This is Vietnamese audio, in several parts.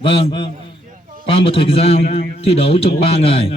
Vâng, qua một thời gian thi đấu trong 3 ngày,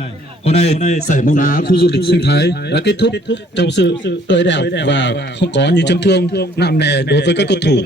hôm nay giải bóng đá khu du lịch sinh thái đã kết thúc trong sự tươi đẹp và không có những chấn thương nặng nề đối với các cầu thủ.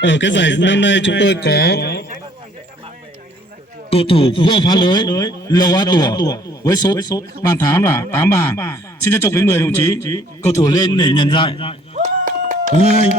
Ở cái giải năm nay chúng tôi có cầu thủ vô phá lưới Lầu A Tủa với số bàn thắng là 8 bàn. Xin trân trọng kính mời đồng chí cầu thủ lên để nhận giải. Hai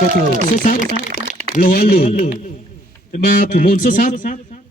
cầu thủ xuất sắc Lầu A Lử, 3 thủ môn xuất sắc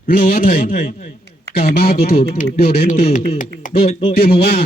Lầu A Thành. Cả 3 cầu thủ đều đến từ đội Tiền Hồng A.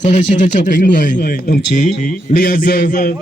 Sau đây xin trân trọng kính mời đồng chí Lia Dơ,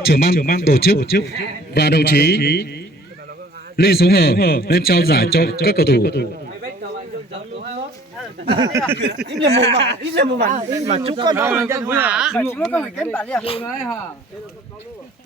trưởng ban tổ chức, và đồng chí Lê Sống Hờ lên trao giải cho các cầu thủ.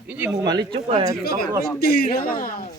Cái gì mù mà đi chúc rồi.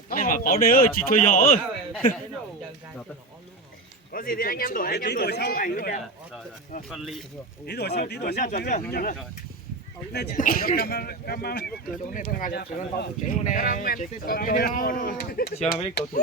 Nhưng mà bảo đế ơi, chị chơi nhỏ ơi. Có gì thì anh em đổi sau ảnh với đẹp. Còn tí đổi sau chuẩn bị. Này chị camera. Chờ với cầu thủ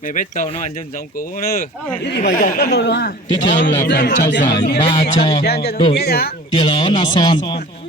mày biết tàu nó ăn chân giống cũ nữa. Tiếp theo là phần trao giải 3 cho đội Tia Ló Nason.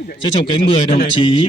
Xin trân trọng kính mời đồng chí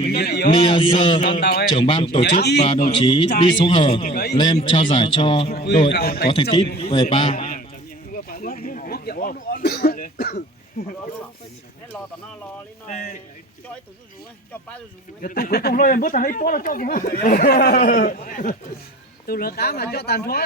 Lia Dơ, trưởng ban tổ chức, và đồng chí Đi Sống Hờ lên trao giải cho đội có thành tích về 3. Từ lượt đá mà cho tàn thôi.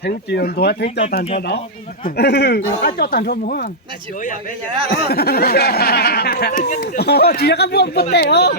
Thánh truyền tôi thấy cho tàn cho đó. Có cho tàn thôi muốn không? Chỉ là các buôn tệ không?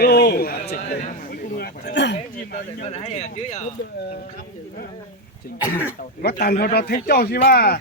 Nó tàn cho đó thấy cho chứ ba.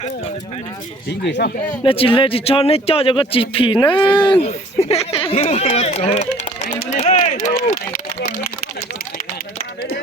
Chính vì sao? Nó chỉ lên thì cho nên cho có chỉ phỉ nó.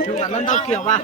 Chúng ta lên tao kiểu mà.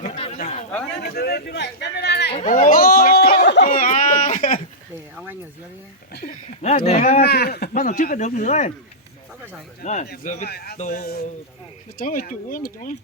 Để ông anh ở dưới đi. Để ban tổ chức cái được nữa ấy. giờ biết đồ Cháu ơi chủ ấy, cháu ấy.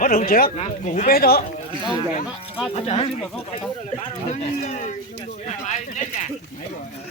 Có được chưa? Ngủ bé đó. Đó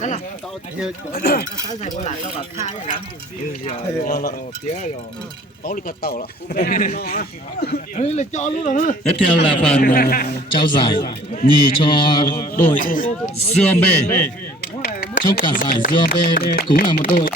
là sao giải lại tao bảo khai rồi. Tối đi con tàu đó. Tiếp theo là phần trao giải nhì cho đội Dương B. Trong cả giải Dương B cũng là một đội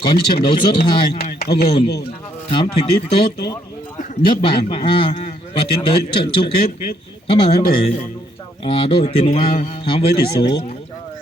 có những trận đấu rất hay, bao gồm thắng thành tích tốt, nhất bảng A và tiến tới trận chung kết. Các bạn hãy để đội Tiền Hồng A thắng với tỷ số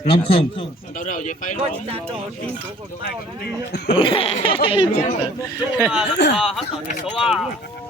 5-0.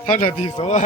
Hơn là tỷ số.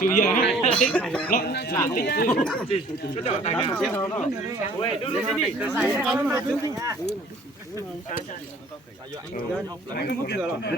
chủ yếu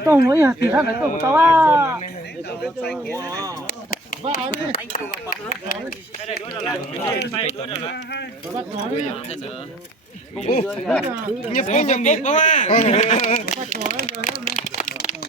Tôi mới à, thì ra cái của tao à.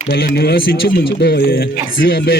Một lần nữa xin chúc mừng đội Dương B.